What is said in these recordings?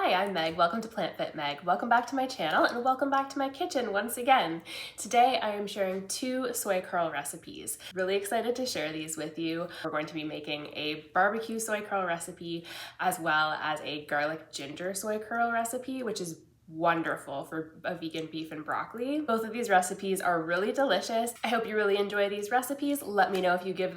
Hi, I'm Meg. Welcome to Plant Fit Meg. Welcome back to my channel and welcome back to my kitchen once again. Today I am sharing 2 soy curl recipes. Really excited to share these with you. We're going to be making a barbecue soy curl recipe as well as a garlic ginger soy curl recipe, which is wonderful for a vegan beef and broccoli. Both of these recipes are really delicious. I hope you really enjoy these recipes. Let me know if you give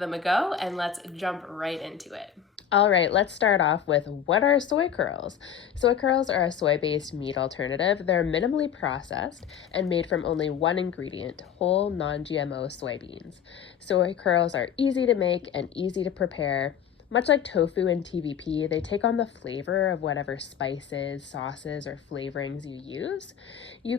them a go and let's jump right into it. All right, let's start off with what are soy curls? Soy curls are a soy-based meat alternative. They're minimally processed and made from only one ingredient, whole non-GMO soybeans. Soy curls are easy to make and easy to prepare. Much like tofu and TVP, they take on the flavor of whatever spices, sauces, or flavorings you use. You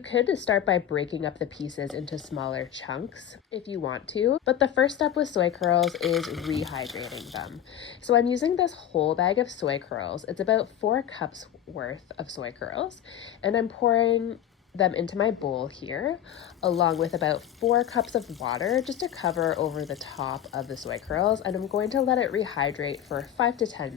could start by breaking up the pieces into smaller chunks if you want to, but the first step with soy curls is rehydrating them. So I'm using this whole bag of soy curls. It's about 4 cups worth of soy curls, and I'm pouring them into my bowl here, along with about 4 cups of water just to cover over the top of the soy curls, and I'm going to let it rehydrate for 5 to 10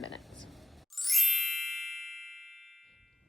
minutes.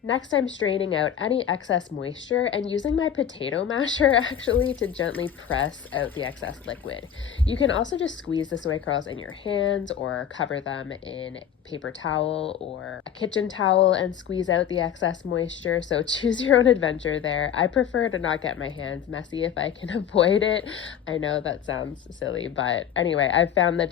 Next, I'm straining out any excess moisture and using my potato masher actually to gently press out the excess liquid. You can also just squeeze the soy curls in your hands or cover them in paper towel or a kitchen towel and squeeze out the excess moisture. So choose your own adventure there. I prefer to not get my hands messy if I can avoid it. I know that sounds silly, but anyway, I've found that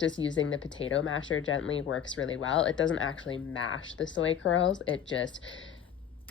just using the potato masher gently works really well. It doesn't actually mash the soy curls, it just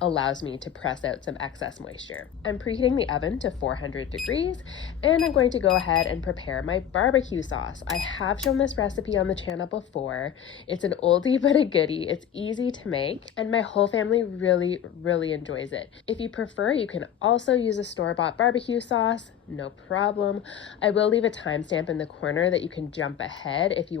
allows me to press out some excess moisture. I'm preheating the oven to 400 degrees and I'm going to go ahead and prepare my barbecue sauce. I have shown this recipe on the channel before. It's an oldie but a goodie. It's easy to make and my whole family really enjoys it. If you prefer, you can also use a store-bought barbecue sauce, no problem. I will leave a timestamp in the corner that you can jump ahead if you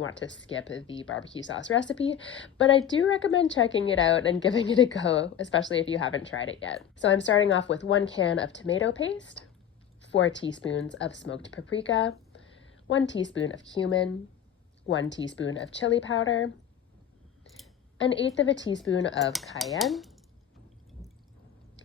want to skip the barbecue sauce recipe, but I do recommend checking it out and giving it a go, especially if you haven't tried it yet. So I'm starting off with 1 can of tomato paste, 4 teaspoons of smoked paprika, 1 teaspoon of cumin, 1 teaspoon of chili powder, 1/8 of a teaspoon of cayenne,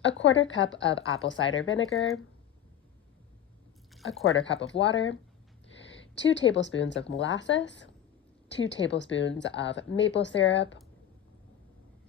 1/4 cup of apple cider vinegar, 1/4 cup of water, 2 tablespoons of molasses, 2 tablespoons of maple syrup,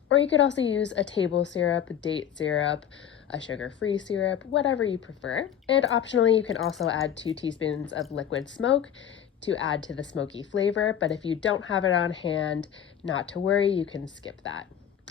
or you could also use a table syrup, date syrup, a sugar-free syrup, whatever you prefer. And optionally, you can also add 2 teaspoons of liquid smoke to add to the smoky flavor, but if you don't have it on hand, not to worry, you can skip that.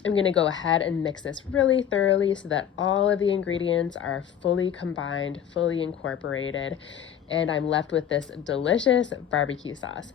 I'm going to go ahead and mix this really thoroughly so that all of the ingredients are fully combined, fully incorporated, and I'm left with this delicious barbecue sauce.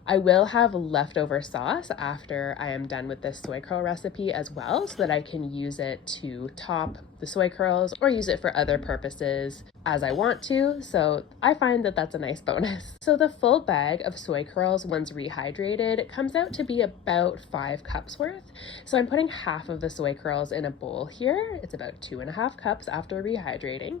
I will have leftover sauce after I am done with this soy curl recipe as well, so that I can use it to top the soy curls or use it for other purposes as I want to. So I find that that's a nice bonus. So the full bag of soy curls, once rehydrated, comes out to be about 5 cups worth. So I'm putting half of the soy curls in a bowl here. It's about 2.5 cups after rehydrating.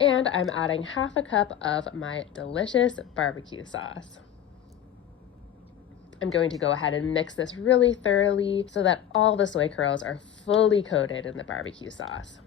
And I'm adding half a cup of my delicious barbecue sauce. I'm going to go ahead and mix this really thoroughly so that all the soy curls are fully coated in the barbecue sauce.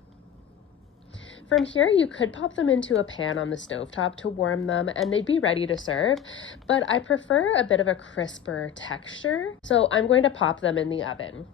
From here, you could pop them into a pan on the stovetop to warm them and they'd be ready to serve, but I prefer a bit of a crisper texture, so I'm going to pop them in the oven.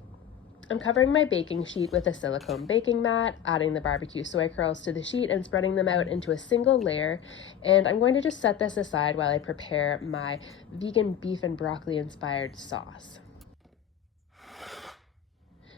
I'm covering my baking sheet with a silicone baking mat, adding the barbecue soy curls to the sheet and spreading them out into a single layer. And I'm going to just set this aside while I prepare my vegan beef and broccoli inspired sauce.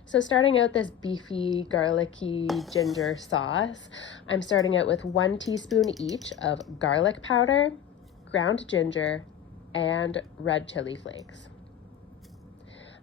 So starting out this beefy, garlicky ginger sauce, I'm starting out with 1 teaspoon each of garlic powder, ground ginger, and red chili flakes.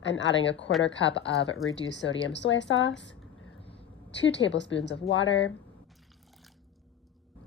I'm adding 1/4 cup of reduced sodium soy sauce, 2 tablespoons of water,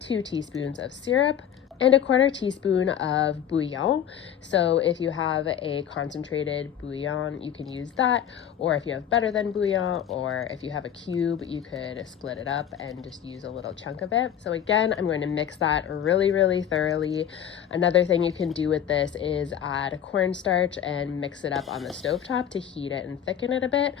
2 teaspoons of syrup, and a 1/4 teaspoon of bouillon. So if you have a concentrated bouillon, you can use that, or if you have better than bouillon, or if you have a cube, you could split it up and just use a little chunk of it. So again, I'm going to mix that really thoroughly. Another thing you can do with this is add cornstarch and mix it up on the stovetop to heat it and thicken it a bit.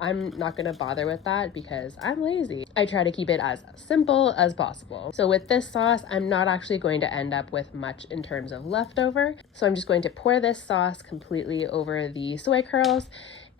I'm not going to bother with that because I'm lazy. I try to keep it as simple as possible. So with this sauce, I'm not actually going to end up with much in terms of leftover. So I'm just going to pour this sauce completely over the soy curls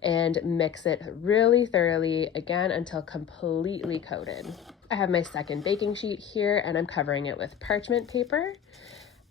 and mix it really thoroughly, again, until completely coated. I have my second baking sheet here and I'm covering it with parchment paper,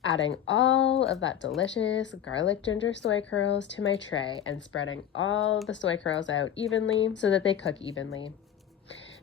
adding all of that delicious garlic ginger soy curls to my tray and spreading all the soy curls out evenly so that they cook evenly.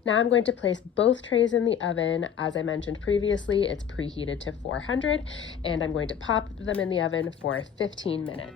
Now I'm going to place both trays in the oven. As I mentioned previously, it's preheated to 400, and I'm going to pop them in the oven for 15 minutes.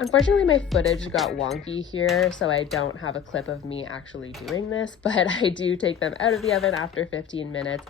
Unfortunately, my footage got wonky here, so I don't have a clip of me actually doing this, but I do take them out of the oven after 15 minutes,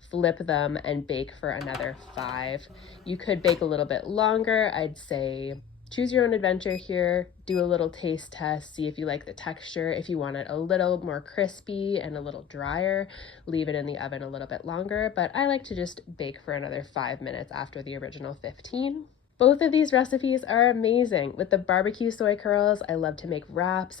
flip them, and bake for another 5. You could bake a little bit longer. I'd say choose your own adventure here. Do a little taste test, see if you like the texture. If you want it a little more crispy and a little drier, leave it in the oven a little bit longer, but I like to just bake for another 5 minutes after the original 15. Both of these recipes are amazing. With the barbecue soy curls, I love to make wraps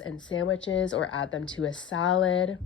and sandwiches or add them to a salad.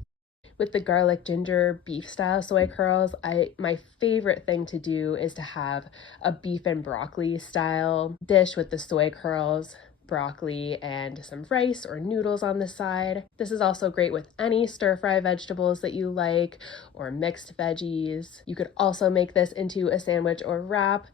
With the garlic ginger beef style soy curls, my favorite thing to do is to have a beef and broccoli style dish with the soy curls, broccoli, and some rice or noodles on the side. This is also great with any stir-fry vegetables that you like or mixed veggies. You could also make this into a sandwich or wrap.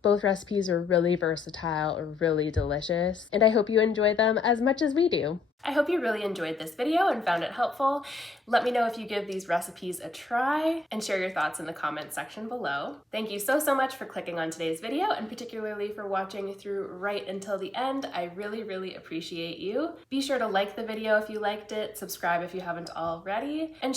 Both recipes are really versatile, really delicious, and I hope you enjoy them as much as we do. I hope you really enjoyed this video and found it helpful. Let me know if you give these recipes a try and share your thoughts in the comments section below. Thank you so much for clicking on today's video and particularly for watching through right until the end. I really appreciate you. Be sure to like the video if you liked it, subscribe if you haven't already, and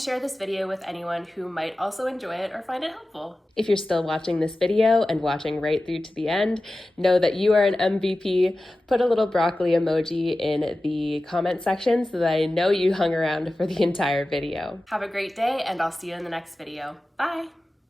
share this video with anyone who might also enjoy it or find it helpful. If you're still watching this video and watching right through to the end, know that you are an MVP. Put a little broccoli emoji in the comment section so that I know you hung around for the entire video. Have a great day, and I'll see you in the next video. Bye!